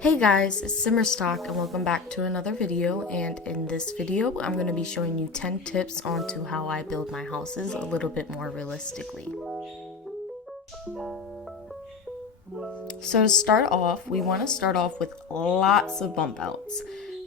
Hey guys, it's Simmerstock and welcome back to another video, and in this video I'm going to be showing you 10 tips onto how I build my houses a little bit more realistically. So to start off, we want to start off with lots of bump outs.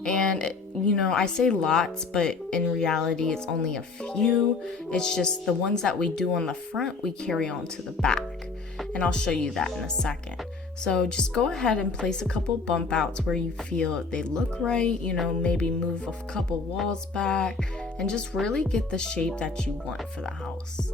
And you know, I say lots, but in reality it's only a few. It's just the ones that we do on the front we carry on to the back, and I'll show you that in a second. So just go ahead and place a couple bump outs where you feel they look right, you know, maybe move a couple walls back and just really get the shape that you want for the house.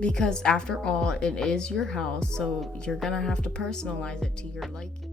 Because after all, it is your house, so you're gonna have to personalize it to your liking.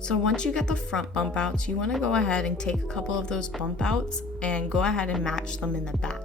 So once you get the front bump outs, you want to go ahead and take a couple of those bump outs and go ahead and match them in the back.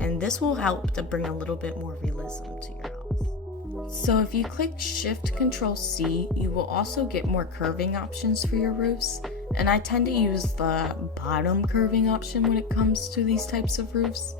And this will help to bring a little bit more realism to your house. So if you click Shift-Control-C, you will also get more curving options for your roofs. And I tend to use the bottom curving option when it comes to these types of roofs.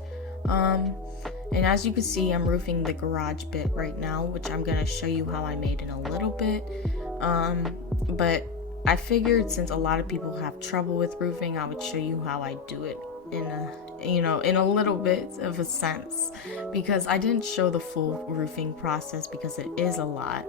And as you can see, I'm roofing the garage bit right now, which I'm going to show you how I made in a little bit. But I figured since a lot of people have trouble with roofing, I would show you how I do it in a little bit of a sense, because I didn't show the full roofing process because it is a lot.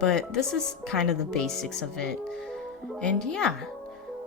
But this is kind of the basics of it. And yeah.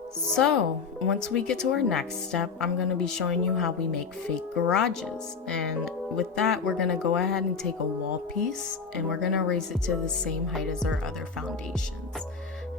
So once we get to our next step, I'm going to be showing you how we make fake garages. And with that, we're going to go ahead and take a wall piece and we're going to raise it to the same height as our other foundations.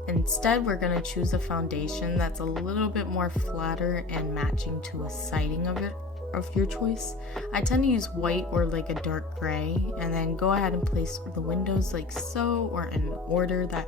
Instead, we're going to choose a foundation that's a little bit more flatter and matching to a siding of your choice. I tend to use white or like a dark gray, and then go ahead and place the windows like so, or in order that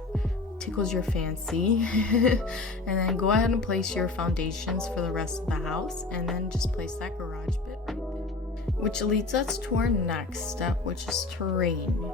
tickles your fancy. And then go ahead and place your foundations for the rest of the house, and then just place that garage bit right there. Which leads us to our next step, which is terrain.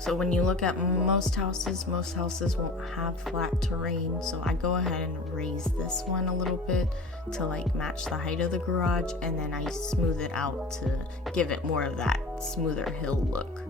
So when you look at most houses won't have flat terrain. So I go ahead and raise this one a little bit to like match the height of the garage, and then I smooth it out to give it more of that smoother hill look.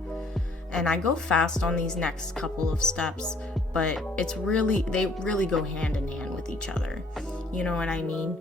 And I go fast on these next couple of steps, but they really go hand in hand with each other. You know what I mean?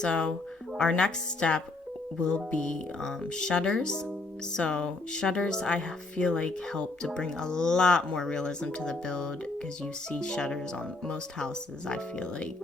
So our next step will be shutters. So shutters, I feel like, help to bring a lot more realism to the build, because you see shutters on most houses, I feel like.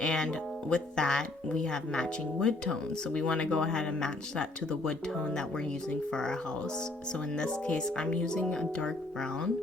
And with that, we have matching wood tones. So we want to go ahead and match that to the wood tone that we're using for our house. So in this case, I'm using a dark brown,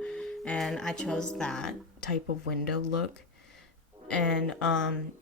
and I chose that type of window look. And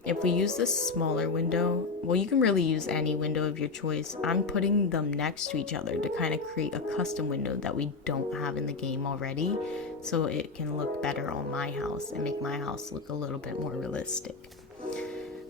if we use this smaller window, well, you can really use any window of your choice. I'm putting them next to each other to kind of create a custom window that we don't have in the game already, so it can look better on my house and make my house look a little bit more realistic.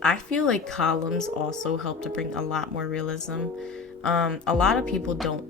I feel like columns also help to bring a lot more realism. A lot of people don't,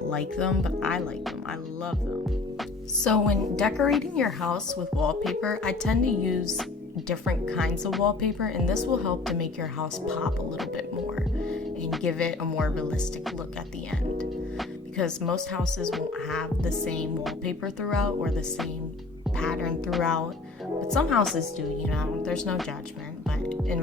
like them, but I like them. I love them. So when decorating your house with wallpaper, I tend to use different kinds of wallpaper, and this will help to make your house pop a little bit more and give it a more realistic look at the end. Because most houses won't have the same wallpaper throughout or the same pattern throughout, but some houses do, there's no judgment. But in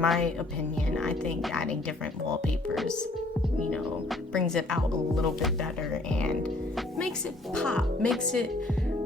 my opinion, I think adding different wallpapers, brings it out a little bit better and makes it pop, makes it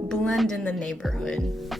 blend in the neighborhood.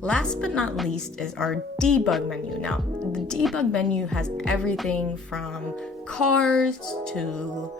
Last but not least is our debug menu. Now, the debug menu has everything from cars to,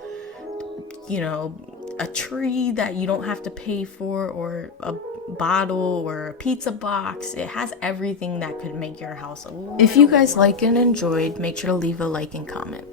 a tree that you don't have to pay for, or a bottle or a pizza box. It has everything that could make your house a little. If you guys like and enjoyed, make sure to leave a like and comment.